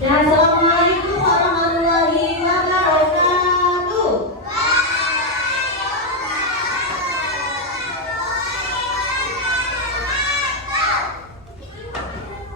Assalamualaikum warahmatullahi wabarakatuh.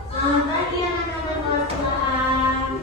Selamat pagi anak-anak kelas 8.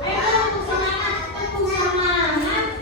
Ayo tepuk semangat, tepuk semangat.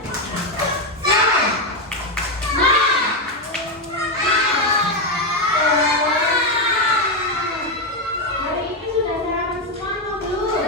Hari ini sudah sarapan semua atau belum?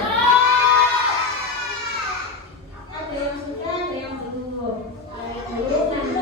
Ada yang sudah, ada yang belum. Kalau belum nanti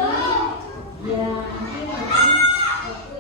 ya nanti makan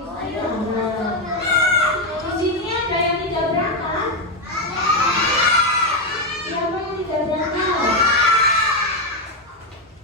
waktu istirahat. Di sini ada yang tidak berangkat? Siapa yang tidak berangkat?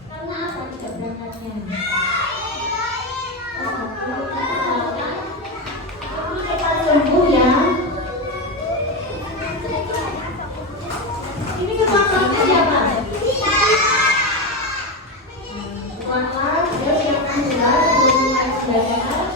Karena apa tidak berangkatnya? Kamu cepat sembuh ya. Ini ketua kelasnya siapa? Ketua kelas, dia siapkan gelas sebelum mulai belajar.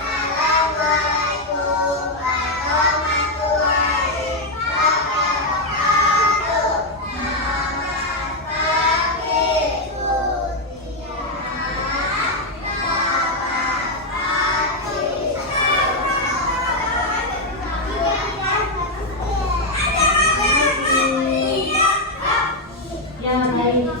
Ya baik. Di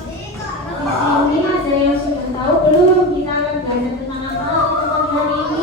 sini ada yang sudah tahu belum kita akan belajar tentang apa untuk hari ini?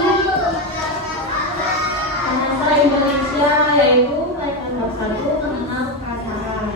Bahasa Indonesia yaitu pelajaran bab 1 mengenal pasaran.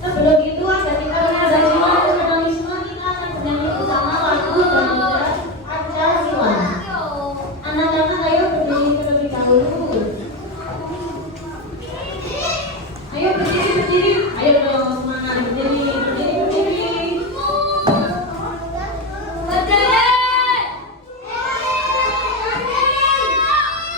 Sebelum itu ada kita ada jiwa nasionalisme, kita akan bernyanyi bersama lagu dan juga Pancasila. Anak-anak ayo berdiri terlebih dahulu. Ayo berdiri. Ayo dong semangat berdiri.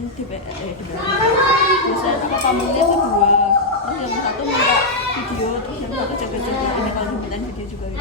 DPR dosen pamungnya itu 2, terus yang satu minta video, terus yang satu jaga-jaga ini kalau dimintain video juga gitu.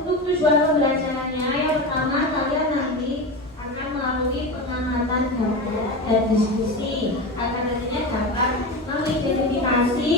Untuk tujuan pembelajarannya, yang pertama kalian nanti akan melalui pengamatan data dan diskusi. Akan nantinya dapat mengidentifikasi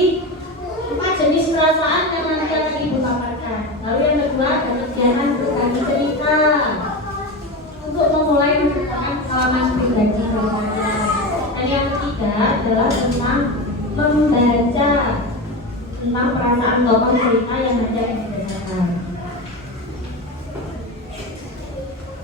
4 jenis perasaan yang nanti akan ibu paparkan. Lalu yang kedua ada kegiatan berbagi cerita untuk memulai menciptakan pengalaman pribadi kalian. Dan yang ketiga adalah tentang membaca tentang perasaan tokoh cerita yang nanti akan dibacakan.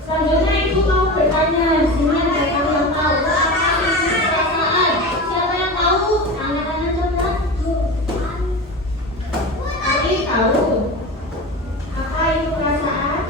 Selanjutnya ibu mau bertanya, sini ada yang tahu apa itu perasaan? Siapa yang tahu? Tangan-tangan coba. Tadi tahu apa itu perasaan?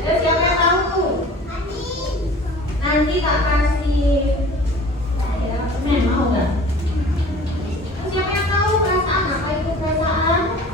Siapa yang tahu? Nanti tak kasih. Ya, mau nggak? Siapa yang tahu perasaan? Apa itu perasaan?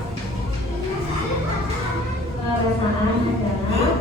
Perasaan adalah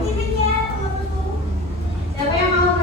siapa yang mau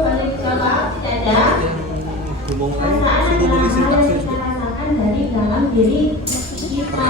balik jawab? Tidak ada. Perasaan adalah hal yang kita rasakan dari dalam diri kita.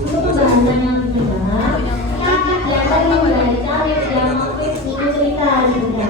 Untuk pembahasan yang benar, kegiatan membaca, yang menulis buku cerita juga.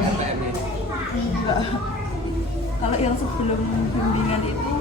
Kalau yang sebelum bimbingan itu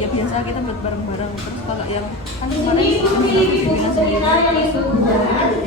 ya biasa kita buat bareng-bareng. Terus kalau yang Ini memiliki buku cerita yang dibuat.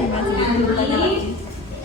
Nanti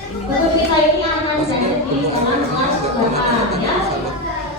buku cerita ini akan saya di dalam kelas Bapak ya.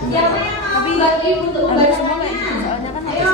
Siapa yang mau bagi untuk membacanya? Soalnya kan Ayo.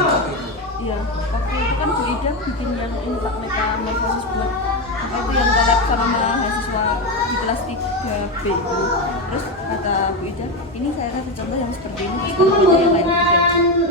Iya, waktu itu kan Bu Ida bikin yang ini Pak metamorfosis buat apa itu yang collab sama mahasiswa di kelas 3B itu. Terus kata Bu Ida, ini saya kasih contoh yang seperti ini. Ibu membutuhkan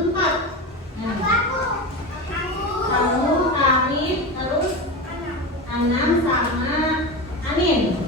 4. Kamu, Arif, terus Anam sama Amin.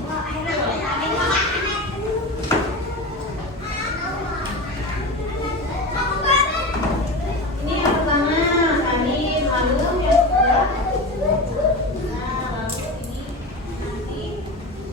Ini yang pertama, Arif, lalu yang kedua.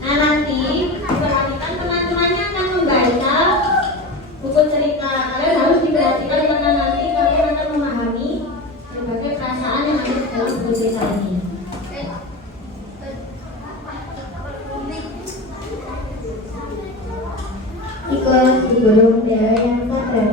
Nah, nanti perhatikan teman-temannya akan membaca buku cerita. Kalian harus diperhatikan karena nanti kalian akan memahami berbagai perasaan yang ada di dalam buku cerita ini. Ikut di gunung daerah yang padat.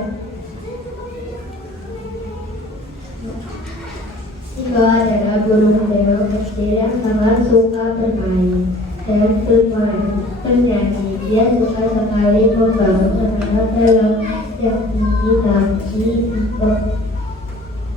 Silo adalah burung beo kecil yang sangat suka bermain dan bernyanyi. Dia suka sekali membangun anak dalam yang tinggi, tapi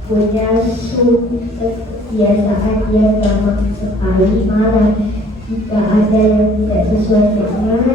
punya kebiasaan dia gampang sekali marah jika ada yang tidak sesuai dengannya.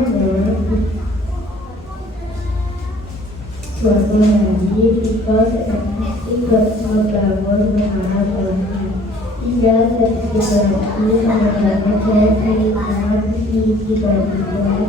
Suatu hari Viko sedang ikut membangun menara bangunan. Hingga sedikit lagi mendengarkan keringat tiba-tiba mendengar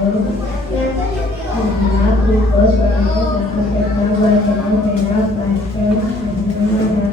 roboh. Karena Viko suaranya sangat kencang, wajahnya merah pastel dan marah.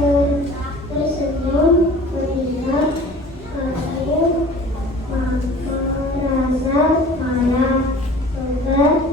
tersenyum melihat aku merasa marah. Coba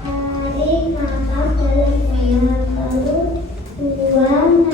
tarik nafas dalam-dalam, lalu buang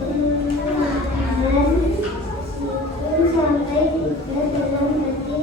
perlahan, hitung sampai 3 dalam hati.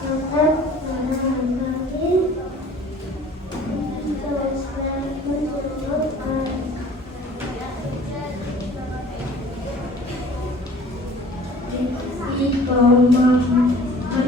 Tetap menahan kaki, teruskan menjauh. Jika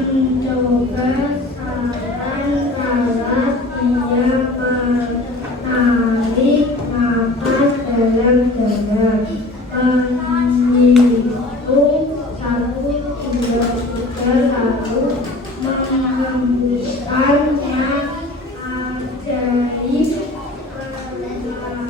mencoba saran alat dia menarik nafas dalam-dalam, menghitung 1, 2, 3, lalu menghembuskan yang ajaib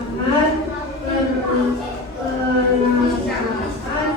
perlahan, perasaan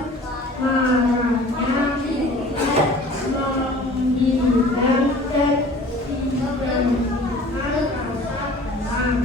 marahnya menghilang dan diberikan rasa tenang.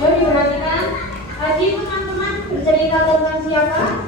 Jadi diperhatikan, tadi teman-teman bercerita tentang siapa?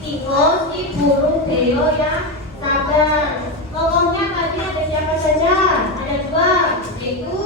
Tikus, si burung beo yang sabar. Tokohnya tadi ada siapa saja? Ada 2, yaitu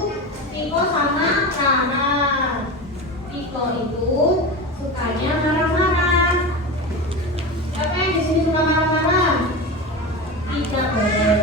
Piko sama Rara. Piko itu sukanya marah-marah. Siapa yang di sini suka marah-marah? Tidak boleh.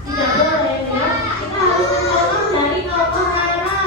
Tidak boleh ya. Kita harus mencontoh dari tokoh Rara.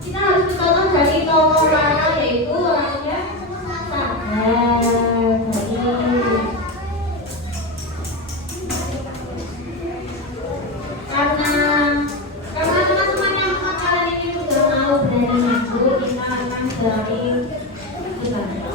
Kita harus mencontoh dari tokoh Rara, yaitu orangnya sabar. Karena teman-teman yang kalian ini sudah mau berani maju, kita akan dari gimana?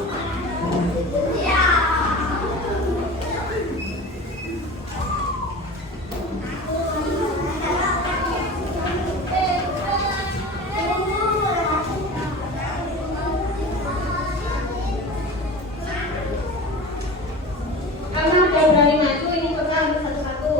Karena udah berani maju, ini kita harus satu-satu.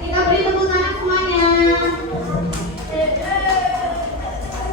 Kita beri tepuk tangan semuanya.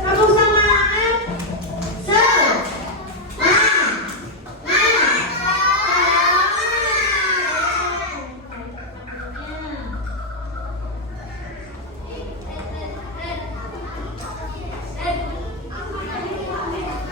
Kamu semangat.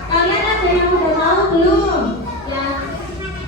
Kalian ada yang udah tahu belum? Yang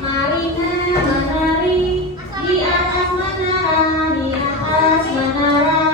Marina menari di atas menara, di atas menara.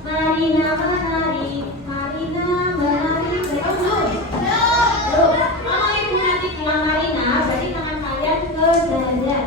Marina menari, Marina menari. Tahu belum? Belum. Kalau ibu nanti bilang Marina, berarti tangan kalian ke dada.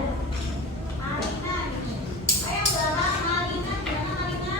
Marina. Ayo belakang Marina, gimana Marina?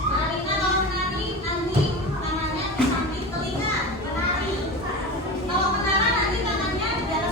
Marina kalau menari nanti tangannya di samping telinga, menari. Kalau menara nanti tangannya di dalam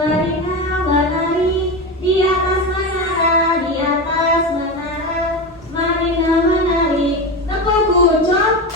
Marina menari di atas menara, di atas menara. Marina menari, tepuk kucop.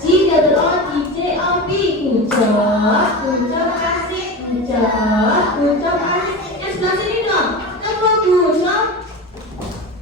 G-double-O-T-J-O-P, kucop, kucop asik, kucop, kucop asik. Yang sebelah sini dong, tepuk kucop.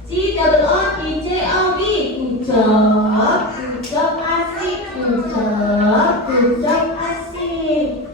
G-double-O-T-J-O-P, kucop, kucop asik, kucop, kucop asik.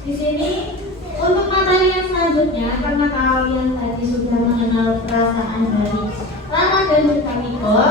Di sini untuk materi yang selanjutnya, karena kalian tadi sudah mengenal perasaan dari Rara dan juga Niko,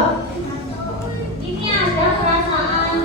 ini ada perasaan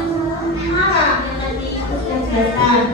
marah yang tadi sudah jelaskan.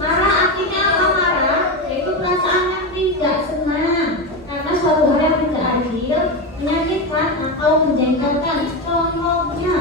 Marah artinya apa marah? Yaitu perasaan yang tidak senang karena suatu hal yang tidak adil, menyakitkan atau menjengkelkan. Contohnya,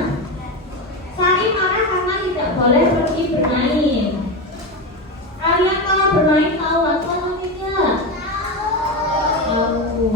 Sari marah karena tidak boleh pergi bermain. Kalian kalau bermain tahu waktu atau tidak? Tahu.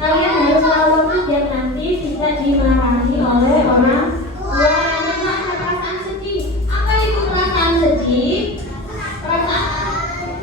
Kalian harus tahu waktu biar nanti tidak dimarahi oleh orang tua. Karena ada perasaan sedih. Apa itu perasaan sedih?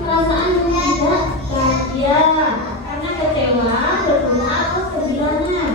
Perasaan yang tidak bahagia karena kecewa, berduka atau kehilangan.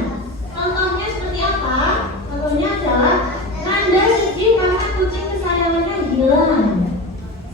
Contohnya seperti apa? Contohnya adalah Nanda sedih karena kucing kesayangannya hilang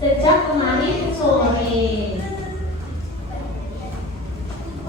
sejak kemarin sore.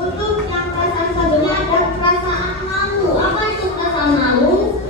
Untuk yang perasaan selanjutnya ada perasaan malu. Apa itu perasaan malu?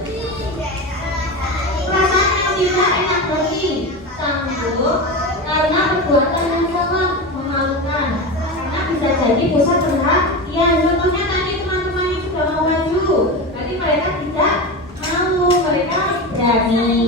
Perasaan yang tidak enak hati, canggung karena perbuatan yang sangat memalukan. Karena bisa jadi pusat perhatian. Contohnya tadi teman-teman yang sudah mau maju, tapi mereka tidak mau, mereka berani.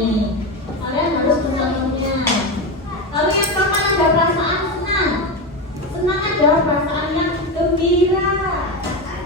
Kalian harus mencontohnya. Lalu yang keempat ada perasaan senang. Senang adalah perasaan yang gembira,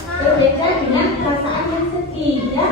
berbeda dengan perasaan yang sedih, ya.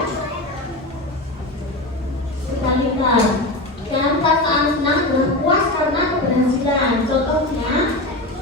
Kita lihat. Dan perasaan senang berpuas karena keberhasilan. Contohnya,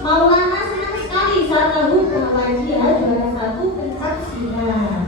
Maulana senang sekali saat tahu bahwa dia juara 1 pencak silat.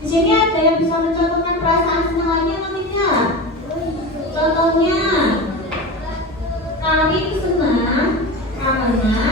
Di sini ada yang bisa mencontohkan perasaan senang lagi atau tidak? Contohnya, kami senang karena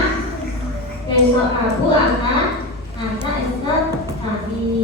besok Abu akan ada Esther kami.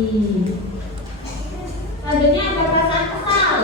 Selanjutnya ada perasaan kesal.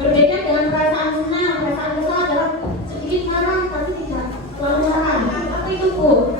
Berbeda dengan perasaan senang, perasaan kesal adalah sedikit marah tapi tidak terlalu marah. Apa itu, Bu?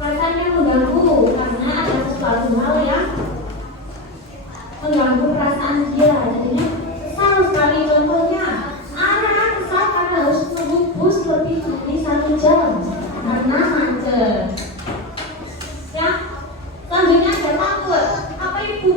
Perasaan yang mengganggu karena ada sesuatu hal yang mengganggu perasaan dia. Jadinya kesal sekali. Contohnya, anak kesal karena harus menunggu bus lebih dari 1 jam karena macet. Ya, selanjutnya ada takut. Apa itu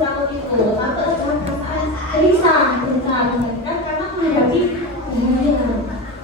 takut itu? Takut adalah perasaan gelisah, menegangkan karena menghadapi bahaya.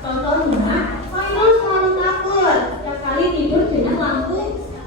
Contohnya, Fairul selalu takut setiap kali tidur dengan lampu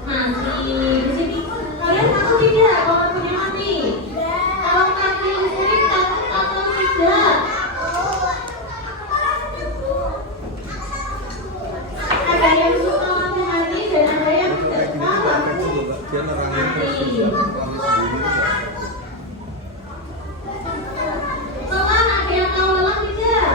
mati. Di sini kalian takut tidak kalau lampunya mati? Kalau mati listrik takut atau tidak? Ada yang suka lampu mati dan ada yang tidak suka lampu mati. Lelah, ada yang tahu lelah tidak?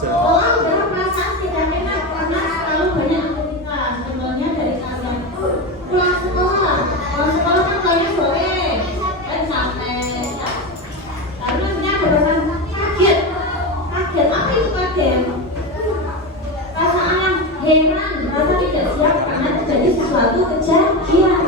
Lelah adalah perasaan tidak enak karena terlalu banyak aktivitas. Contohnya dari kalian pulang sekolah kan banyak sore dan capek, ya. Lalu nantinya ada perasaan kaget. Apa itu kaget? Perasaan yang heran, rasa tidak siap karena terjadi sesuatu kejadian.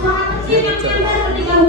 Suara kecil yang menyebar ketika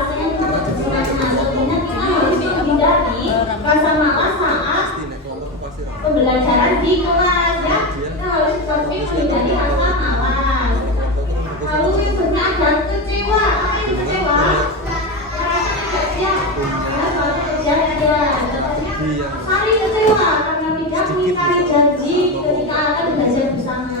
Jadi yang Sari kecewa karena tidak mengingkari janji ketika akan belajar bersama.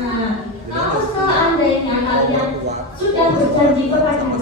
Kalau seandainya kalian sudah berjanji kepada teman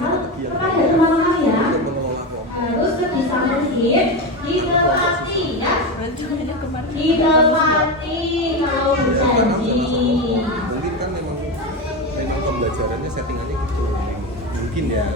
kalian, harus sebisa mungkin ditepati ya. Berarti ini kemarin Ditepati kalau berjanji. mungkin kan memang pembelajarannya settingannya gitu mungkin ya.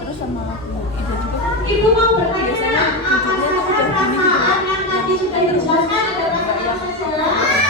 terus sama Bu Ida juga kan Ibu mau bertanya apa saja perasaan yang tadi sudah dijelaskan adalah yang jelas.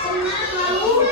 Senang lalu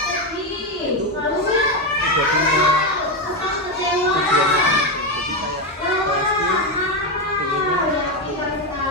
sedih, lalu Udah punya atau kecewa.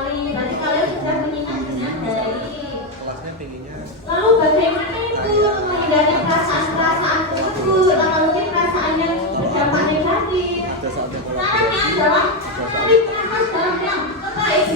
Berarti kalian sudah mengingat dengan baik. kelasnya tingginya Lalu bagaimana itu menghindari perasaan-perasaan tersebut atau mungkin perasaan yang berdampak negatif? ada saatnya kalau Caranya adalah tarik nafas dalam-dalam. Setelah itu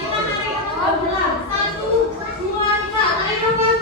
kita tarik dalam. 1, 2, 3, tarik nafas.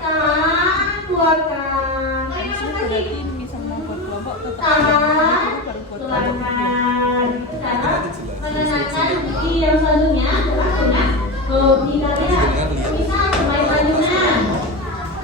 Tahan, keluarkan. Tarik habis nafas itu lagi. berarti misalnya buat kelompok tetap Tahan, baru buat kelompok. keluarkan. Itu cara menenangkan diri yang selanjutnya adalah dengan hobi kalian. Misal bermain ayunan,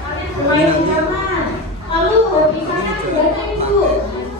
kalian bermain di taman. Lalu hobi kalian membaca buku.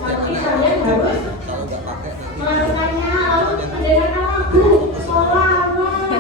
Tapi kalian harus kalau nggak pakai nanti melakukannya lalu mendengarkan lagu, sholawat.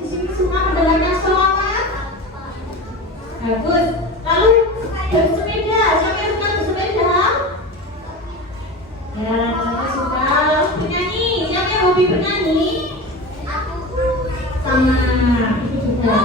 Di sini suka mendengarkan sholawat. Bagus. Lalu bersepeda, siapa yang suka bersepeda? Ya, suka. Lalu bernyanyi, siapa yang hobi bernyanyi? Sama, itu juga.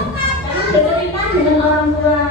Lalu bercerita dengan orang tua.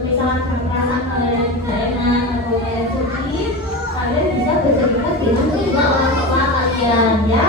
Misalnya perasaan kalian yang tidak enak atau kalian sedih, kalian bisa bercerita dengan kedua orang tua kalian ya.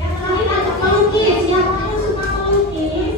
Yang terakhir ada melukis. Siapa yang suka melukis?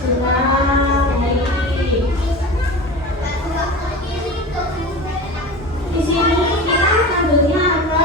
Suka, baik. Di sini kita selanjutnya akan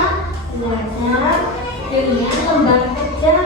belajar dengan lembar kerja.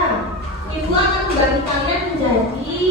Ibu akan membagi kalian menjadi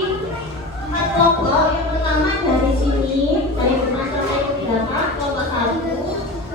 4 kelompok. Yang pertama dari sini, dari depan sampai ke belakang, kelompok 1.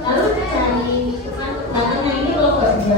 Lalu dari depan ke belakangnya ini kelompok 2.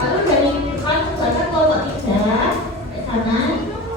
Lalu dari depan ke belakang kelompok 3 ke sana.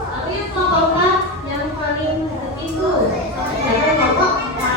Lalu yang kelompok 4 yang paling itu sampai belakang kelompok 4.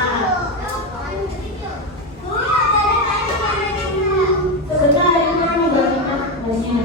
Sebentar kita akan membagikan semuanya.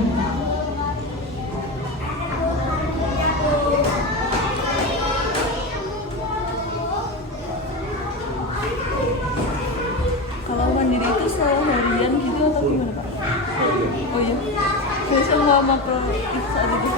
Kalau mandiri itu seharian gitu atau gimana Pak? Oh iya, saya semua makro itu saat itu.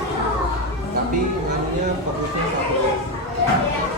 tapi namanya fokusnya satu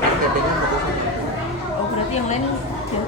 PPT-nya fokusnya Oh berarti yang lain ya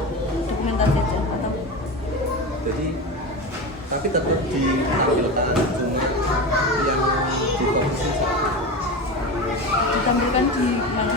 dokumentasi aja atau jadi tapi tetap ditampilkan cuma yang difokusin satu ditampilkan di mana?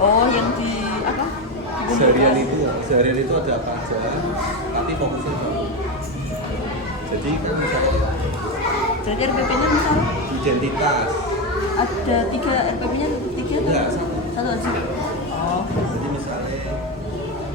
Oh yang di apa? seharian itu ada apa aja tapi fokusnya satu jadi kan misalnya Jadi RPP-nya misalnya identitas ada 3 RPP-nya 3 enggak atau satu 1 aja? Oh jadi misalnya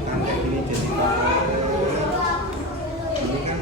kan kayak gini identitas ini kan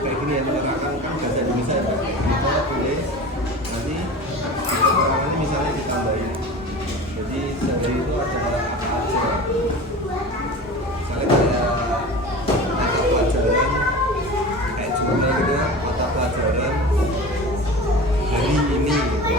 kayak gini ya menerangkan kan bahasa Indonesia ya kita tulis nanti sekarang ini misalnya ditambahin jadi sehari itu ada apa aja misalnya kayak mata pelajaran kayak jumlah gitu ya mata pelajaran hari ini gitu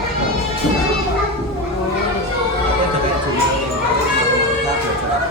tapi ada kayak jumlah yang kita belajar apa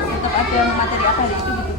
tetap ada materi apa hari itu gitu?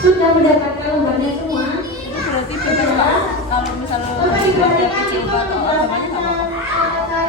Sudah mendapatkan lembarnya semua? Itu berarti bebas Pak kalau misalnya ada kecil atau agamanya nggak apa-apa?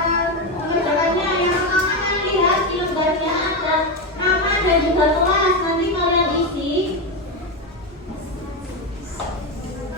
Pengerjaannya yang pertama lihat di lembarnya ada nama dan juga kelas. Nanti kalian isi.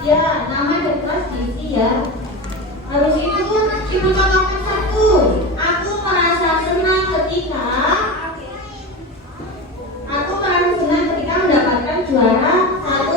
Ya, nama dan kelas diisi ya. Habis itu ibu contohkan 1. Aku merasa senang ketika mendapatkan juara 1.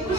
Ibu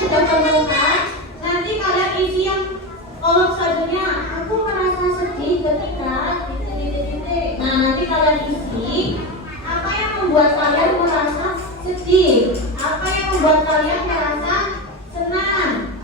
membuat kalian merasa senang?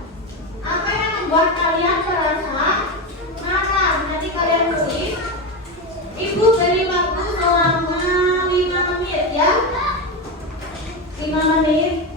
Apa yang membuat kalian merasa marah? Nanti kalian tulis. Ibu beri waktu selama 5 menit ya. 5 menit.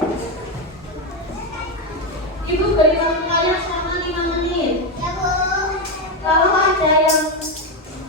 Ibu beri waktu kalian selama 5 menit. Kalau ada yang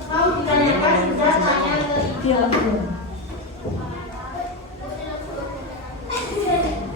mau ditanyakan, bisa tanya ke ibu.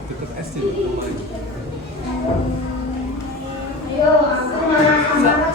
Deket SD rumahnya. Ayo, aku marah Sama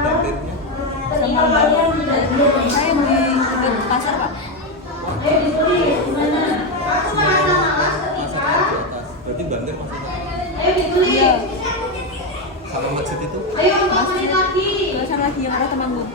bandirnya. ketika kalian tidak boleh. Saya di dekat pasar Pak. Ayo ditulis gimana? Aku merasa malas ketika. Masaknya di atas. Berarti bandir maksudnya. Ayo ditulis. Iya. Sama masjid itu. Ayo 4 menit lagi. Terusan lagi yang arah Temanggung.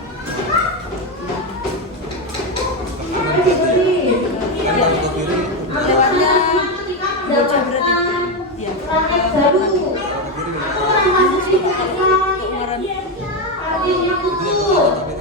Ayo ditulis. Kan kalau ke kiri. Lewatnya ketika Bocah berarti. mendapatkan Iya. raket baru. Kalau ke kiri. Aku merasa sedikit Keungaran. artinya Itu yang tutup. tapi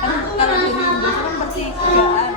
Kan kalau di Indonesia kan pertigaan.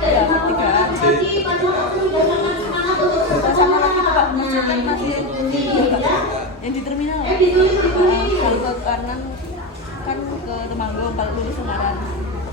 Ya pertigaan. Tapi pada waktu sudah sangat semangat untuk Sama lagi tuh Pak. Nah, Masjid kan masih ditulis ya. yang di terminal. Ditulis. Kalau ke kanan kan ke Temanggung, kalau lurus Semarang.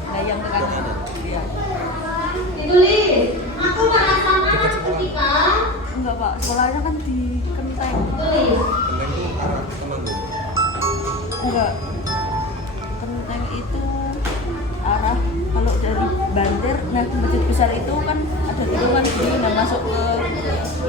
Nah yang ke kanan. Iya. Ditulis. Aku merasa marah ketika. Enggak Pak, sekolahnya kan di Kenteng. Tulis. Kenteng itu arah Temanggung. Enggak. Kenteng itu arah kalau dari Banter, nah masjid besar itu kan ada tikungan gini, nah masuk ke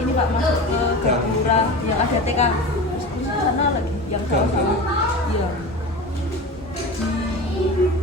ini Pak, masuk ke Gapura yang ada TK. Terus ke sana lagi yang sawah sana. Iya.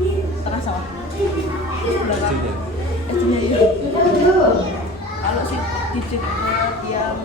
Di tengah sawah. Belakang. SD-nya. SD-nya iya. Ditulis. Kalau sih di dekat yang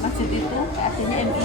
masjid itu artinya MI.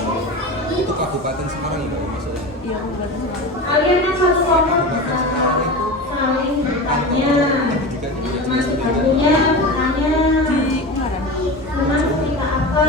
Itu Kabupaten Semarang enggak maksudnya? Iya, Kabupaten Semarang. Kalian kan satu kelompok Kabupaten Semarang itu saling bertanya. pendidikannya juga Mas sendiri. gurunya bertanya. Di Ungaran. Senang ketika apa?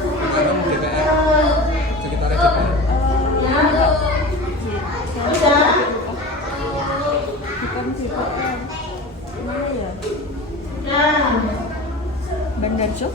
Sekarang DPR, sekitarnya DPR. Ya. Udah. Bukan DPR. Mana ya? Nah. Bandar Jok.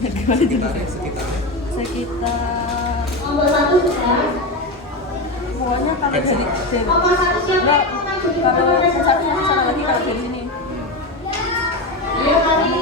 Gimana Sekitarnya, itu? sekitarnya. Sekitar Nomor 1 sudah. pokoknya kalau dari Nomor 1 siapa? kalau satu sana lagi kalau dari sini. Ayo kali.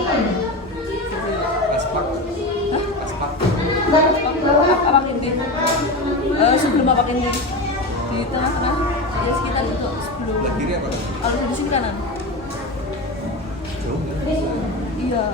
Aspak. Hah? Aspak. Di bawah. Apa ini? Sebelum apa ini? Di tengah-tengah. Ya sekitar itu sebelum. Sebelah kiri apa? Kalau di sini kanan. Jauh. Iya.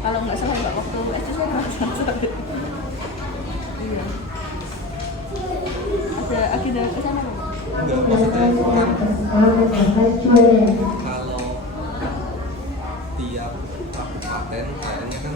Kalau nggak salah nggak waktu SD saya nggak. Iya. Ada agenda ke sana nggak? Enggak, maksudnya kan kalau tiap kabupaten kayaknya kan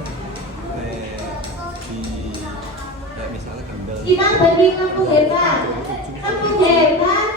di kayak misalnya Gambel Kita beri kamu hebat. Kamu hebat.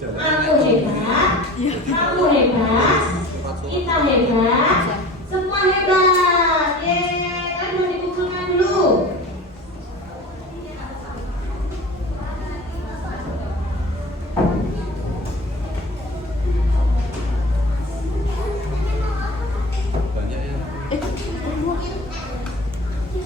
Aku hebat. Kamu hebat. Kita hebat. Semua hebat. Yeay. Kan mau dikumpulkan dulu. banyak yang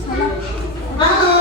Salah. Halo.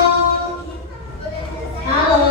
Halo.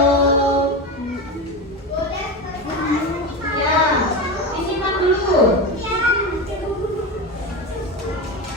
Ya, disimpan dulu.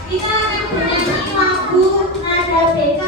Kita akan bernyanyi lagu nada BK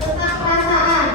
tentang perasaan.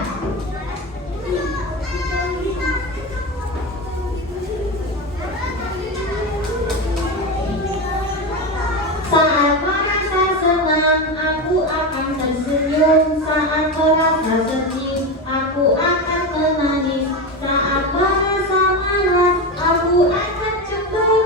Saat merasa senang, aku akan tersenyum. Saat merasa sedih, aku akan menangis. Saat merasa marah, aku akan cemburu.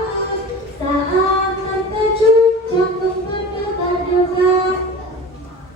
Saat terkejut, jantung berdebar-debar.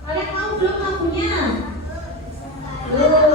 Kalian tahu belum lagunya? Belum.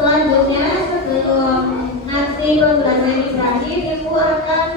Selanjutnya sebelum nanti pembelajaran ini berakhir, ibu akan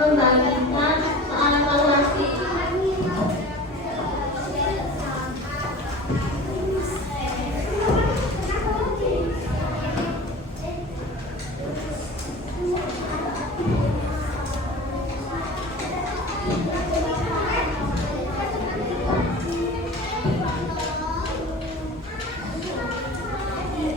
membagikan soal evaluasi.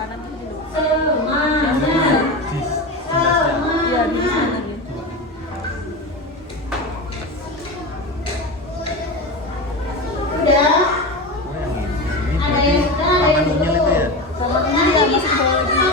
kanan tuh dulu. Semangat. Iya di sana nih. Udah. Oh yang ini Ada berarti yang sudah, ada yang makan unyil itu ya? Sama ini ya masih ke bawah lagi.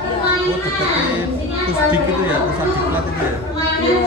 Oh deketnya pusdik itu ya, pusat diklat itu ya? Iya.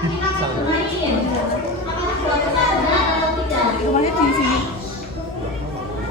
Di Paling temen rumahnya di sini.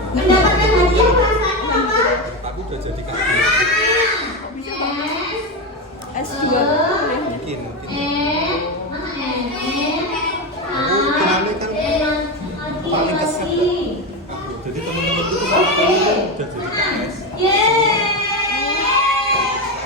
Mendapatkan hadiah perasaannya apa? tapi udah jadi kan Bisa banget. S2 boleh. mungkin Mana aku kenalnya kan paling kesat kan aku jadi temen-temen itu kan udah jadi KS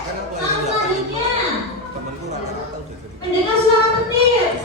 kan aku yang Selanjutnya, temenku rata-rata udah jadi mendengar suara petir.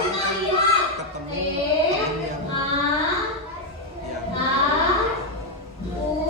di sini ketemu yang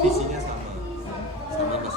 visinya sama Mas Agus.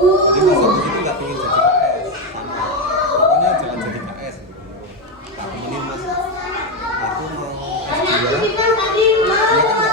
Jadi Mas Agus itu nggak pengen jadi KS sama. Pokoknya jangan jadi KS. Tak ini Mas, aku mau S2. Dia kan nggak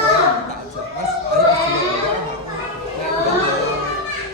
mau tak aja. Mas, ayo S2 ya.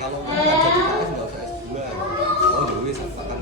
Kalau mau nggak jadi KS nggak usah S2. Oh ya wis, tak kan.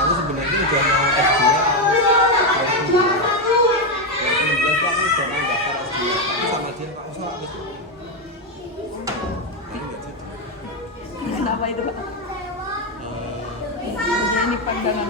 Aku sebenarnya udah mau S2. 2016 tuh aku udah mau daftar S2. Tapi sama dia Pak Usah wis. Kenapa itu Pak? Ya, ini pandangan.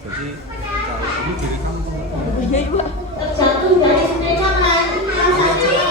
Jadi kalau ini diri kamu tuh Iya Ibu. Terjatuh dari sepeda melalui rasanya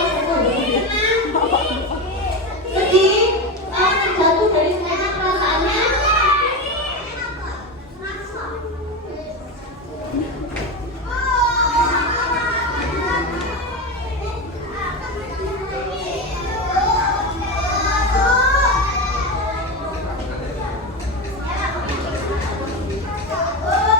sedih. Kalau terjatuh dari sepeda perasaannya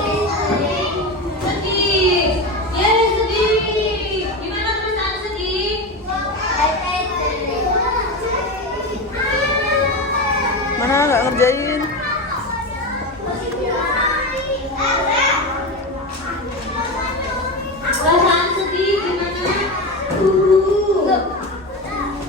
sedih. Sedih. Ya sedih. Gimana perasaan sedih? Mana nggak ngerjain? Perasaan sedih gimana?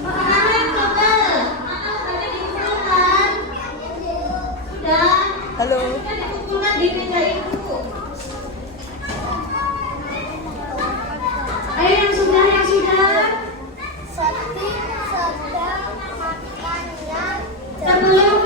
Makanan tebal. Mana udah dikumpulkan? Sudah. Halo. Sudah dikumpulkan di meja ibu. Ayo yang sudah, yang sudah. Sebelum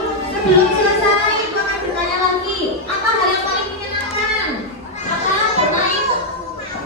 selesai, ibu akan bertanya lagi. Apa hal yang paling menyenangkan? Apa bermain?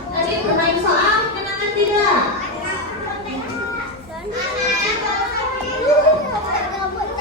Tadi bermain soal menyenangkan tidak?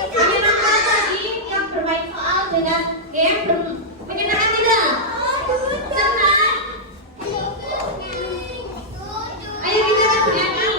Menyenangkan tadi yang bermain soal dengan game menyenangkan tidak? Senang? Ayo kita akan bernyanyi.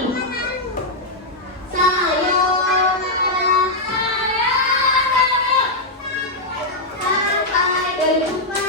Sayonara, sayonara, sampai berjumpa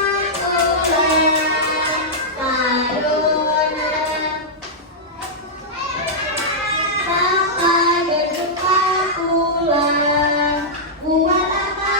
ulang. Sayonara, sampai berjumpa ulang. Buat apa?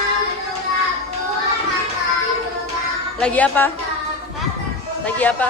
Lagi apa? Lagi apa?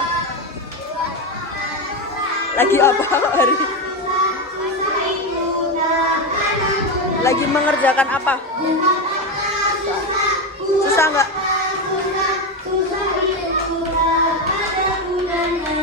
Lagi apa hari? Lagi mengerjakan apa? Susah nggak? Susah itu tak ada gunanya.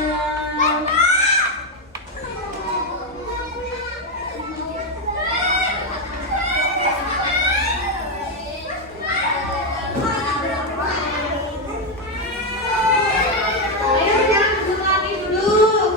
Ayo jangan duduk lagi, duduk.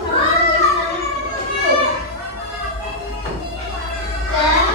Dan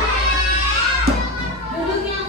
duduk yang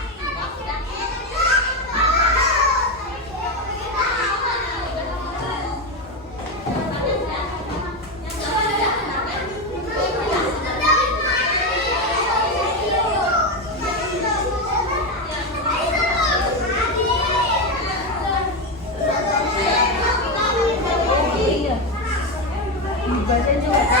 dibacain coba.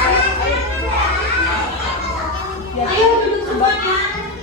Ya, Ayo duduk semuanya.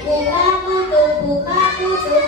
Buka tutup, buka tutup.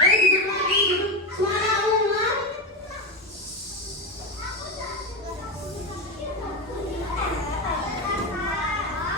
Ayo duduk lagi, duduk. Suara ulang.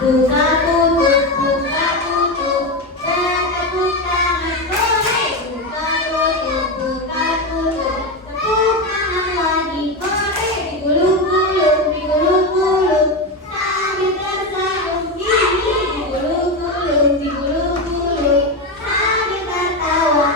Buka tutup, buka tutup, bertepuk tangan boleh. Buka tutup, buka tutup, tepuk tangan lagi boleh. Digulung-gulung, digulung-gulung, sambil tersenyum gigi. Digulung-gulung, digulung-gulung, sambil tertawa.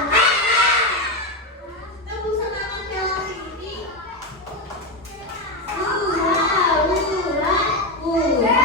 Tepuk semangat dalam ini. Hurra, hurra, hurra.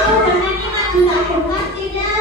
Mau bernyanyi maju tak depan tidak?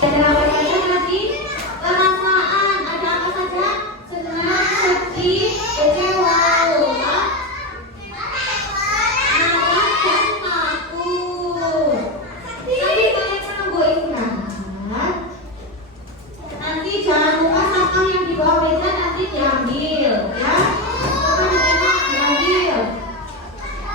Secara